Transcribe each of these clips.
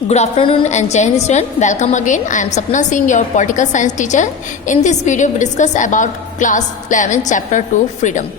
Good afternoon and Jai Hind student. Welcome again. I am Sapna Singh, your political science teacher. In this video, we discuss about class 11, chapter 2, freedom.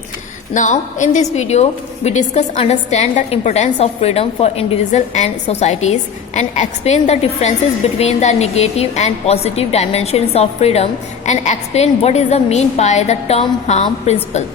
Now, in this video, we discuss understand the importance of freedom for individual and societies and explain the differences between the negative and positive dimensions of freedom and explain what is the mean by the term harm principle.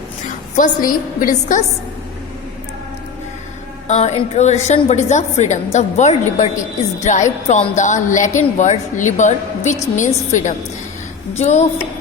Firstly, we discuss introduction. What is the freedom? The word liberty is derived from the Latin word liber, which means freedom. जो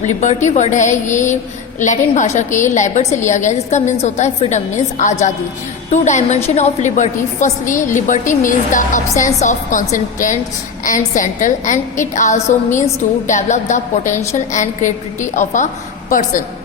liberty word है ये Latin भाषा के Liber से लिया गया है, जिसका मीन्स होता है फ्रीडम, मीन्स आज़ादी. Two dimension of liberty. Firstly, liberty means the absence of concentrate and central and it also means to develop the potential and creativity of a person.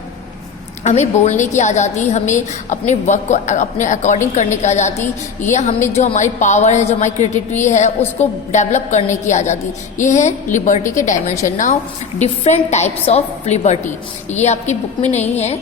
हमें बोलने की आज़ादी, हमें अपने वर्क को अपने अकॉर्डिंग करने की आज़ादी, ये हमें जो हमारी पावर है, जो हमारी क्रिएटिविटी है, उसको डेवलप करने की आज़ादी, ये है लिबर्टी के dimension. Now different types of liberty, ये आपकी बुक में नहीं है.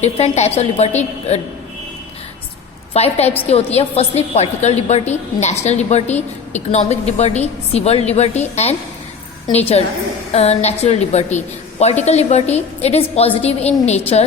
Different types of liberty 5 types की होती है. Firstly political liberty, national liberty, economic liberty, civil liberty and natural liberty. Political liberty, it is positive in nature,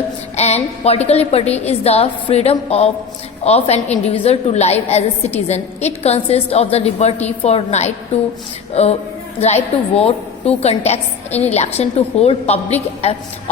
and political liberty is the freedom of an individual to live as a citizen. It consists of the liberty for right to vote, to contest in election, to hold public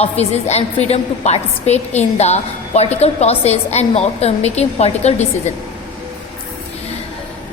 offices, and freedom to participate in the political process and making political decisions.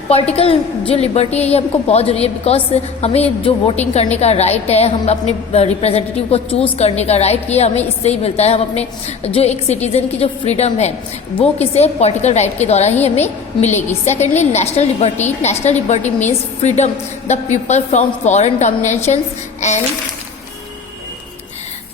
Political जो liberty है ये हमको बहुत ज़रूरी है, because हमें जो voting करने का राइट है, हम अपने रिप्रेजेंटेटिव को चूज़ करने का राइट, ये हमें इससे ही मिलता है. हम अपने जो एक सिटीजन की जो फ्रीडम है वो किसे पॉलिटिकल राइट के द्वारा ही हमें मिलेगी. Secondly national liberty. National liberty means freedom the people from foreign dominations. And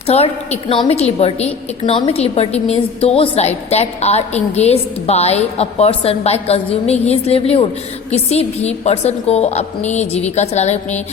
Third, economic liberty. Economic liberty means those rights that are engaged by a person by consuming his livelihood. किसी भी person को अपनी जीविका चलाने, अपनी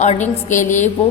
earnings के लिए वो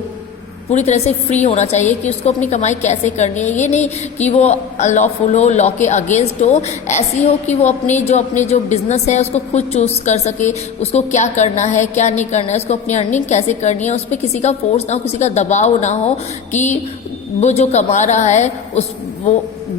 पूरी तरह से फ्री होना चाहिए कि उसको अपनी कमाई कैसे करनी है. ये नहीं कि वो लॉफुल हो, लॉ के अगेंस्ट हो, ऐसी हो कि वो अपने जो बिजनेस है उसको खुद चूज कर सके, उसको क्या करना है क्या नहीं करना है, उसको अपनी अर्निंग कैसे करनी है, उस पर किसी का फोर्स ना हो, किसी का दबाव ना हो कि वो जो कमा रहा है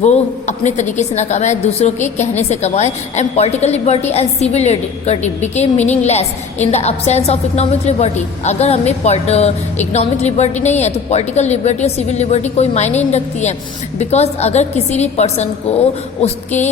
वो अपने तरीके से ना कमाए, दूसरों के कहने से कमाए. And political liberty and civil liberty became meaningless in the absence of economic liberty. अगर हमें इकोनॉमिक लिबर्टी नहीं है तो पॉलिटिकल लिबर्टी और सिविल लिबर्टी कोई मायने नहीं रखती है. बिकॉज अगर किसी भी पर्सन को उसके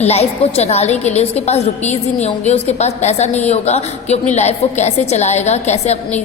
लाइफ को चलाने के लिए उसके पास रुपीज़ ही नहीं होंगे, उसके पास पैसा नहीं होगा कि अपनी लाइफ को कैसे चलाएगा, कैसे अपने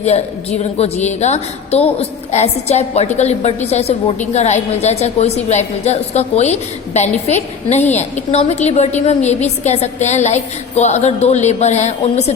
जीवन को जिएगा, तो उस ऐसे चाहे पॉलिटिकल लिबर्टी, चाहे उसे वोटिंग का राइट मिल जाए, चाहे कोई सी भी राइट मिल जाए, उसका कोई बेनिफिट नहीं है. इकोनॉमिक लिबर्टी में हम ये भी कह सकते हैं, लाइक अगर 2 लेबर हैं, उनमें से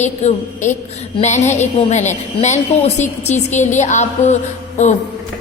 एक मैन है, एक वुमेन है. मैन को उसी चीज़ के लिए आप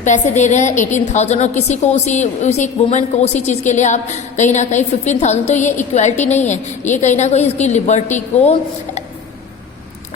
पैसे दे रहे हैं 18,000 और किसी को उसी एक वुमेन को उसी चीज़ के लिए आप कहीं ना कहीं 15,000, तो ये इक्वालिटी नहीं है. ये कहीं ना कहीं उसकी लिबर्टी को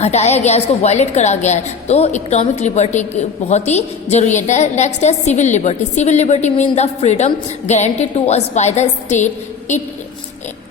हटाया गया है, इसको वायलेट करा गया है. तो इकोनॉमिक लिबर्टी बहुत ही जरूरी है. नेक्स्ट है civil liberty. Civil liberty mean the freedom guaranteed to us by the state. It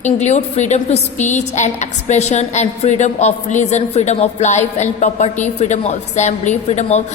include freedom to speech and expression and freedom of religion, freedom of life and property, freedom of assembly, freedom of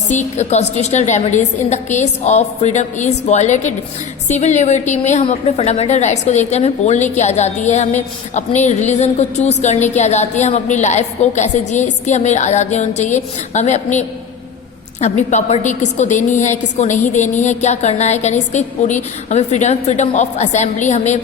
seek constitutional remedies in the case of freedom is violated. Civil liberty में हम अपने fundamental rights को देखते हैं. हमें बोलने की आज़ादी है, हमें अपने रिलीजन को चूज़ करने की आज़ादी है, हम अपनी लाइफ को कैसे जिए इसकी हमें आज़ादी होनी चाहिए. हमें अपनी प्रॉपर्टी किसको देनी है, किसको नहीं देनी है, क्या करना है, यानी इसकी पूरी हमें फ्रीडम ऑफ असेंबली, हमें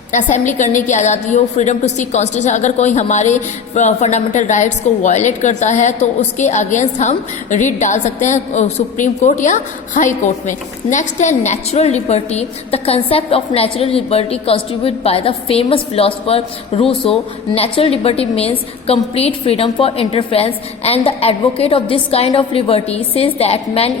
असेंबली करने की आज़ादी हो. Freedom to seek constitution. अगर कोई हमारे फंडामेंटल राइट्स को वायलेट करता है तो उसके अगेंस्ट हम रिट डाल सकते हैं सुप्रीम कोर्ट या हाई कोर्ट में. नेक्स्ट है natural liberty. The concept of natural liberty constitute by the famous philosopher Rousseau. Natural liberty means complete freedom for interference and the advocate of this kind of liberty says that man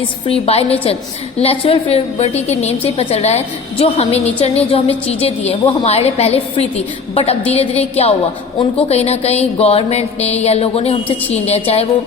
is free by nature. Natural liberty के name से ही पता चल रहा है जो हमें nature ने जो हमें चीज़ें दी है वो हमारे लिए पहले फ्री थी, बट अब धीरे धीरे क्या हुआ, उनको कहीं ना कहीं गवर्नमेंट ने या लोगों ने हमसे छीन लिया. चाहे वो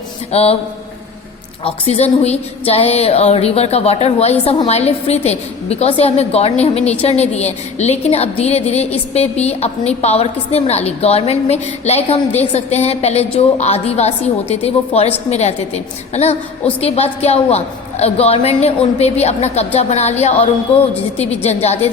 ऑक्सीजन हुई, चाहे रिवर का वाटर हुआ, ये सब हमारे लिए फ्री थे, बिकॉज ये हमें गॉड ने, हमें नेचर ने दिए हैं। लेकिन अब धीरे धीरे इस पे भी अपनी पावर किसने बना ली? गवर्नमेंट में। लाइक हम देख सकते हैं पहले जो आदिवासी होते थे वो फॉरेस्ट में रहते थे, है ना। उसके बाद क्या हुआ, गवर्नमेंट ने उन पे भी अपना कब्जा बना लिया और उनको जितनी भी जनजाति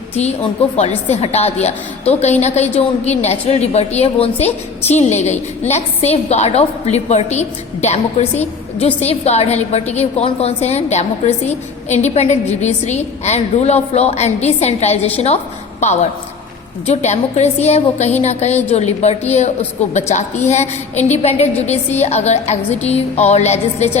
थी उनको फॉरेस्ट से हटा दिया। तो कहीं ना कहीं जो उनकी नेचुरल लिबर्टी है वो उनसे छीन ले गई। Next, safeguard of liberty, democracy. जो सेफ गार्ड है लिबर्टी के कौन कौन से हैं? Democracy, independent judiciary and rule of law and decentralisation of power. जो डेमोक्रेसी है वो कहीं ना कहीं जो लिबर्टी है उसको बचाती है। इंडिपेंडेंट जुडिशरी, अगर एग्जीक्यूटिव और लेजिस्लेचर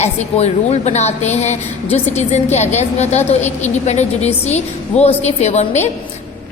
ऐसी कोई रूल बनाते हैं जो सिटीजन के अगेंस्ट में होता है तो एक इंडिपेंडेंट जुडिशरी वो उसके फेवर में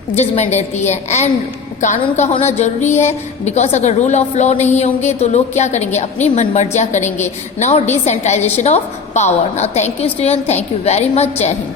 जजमेंट देती है। एंड कानून का होना जरूरी है, बिकॉज अगर रूल ऑफ लॉ नहीं होंगे तो लोग क्या करेंगे? अपनी मनमर्जियां करेंगे। Now decentralisation of power. Now thank you student, thank you very much, जय हिंद।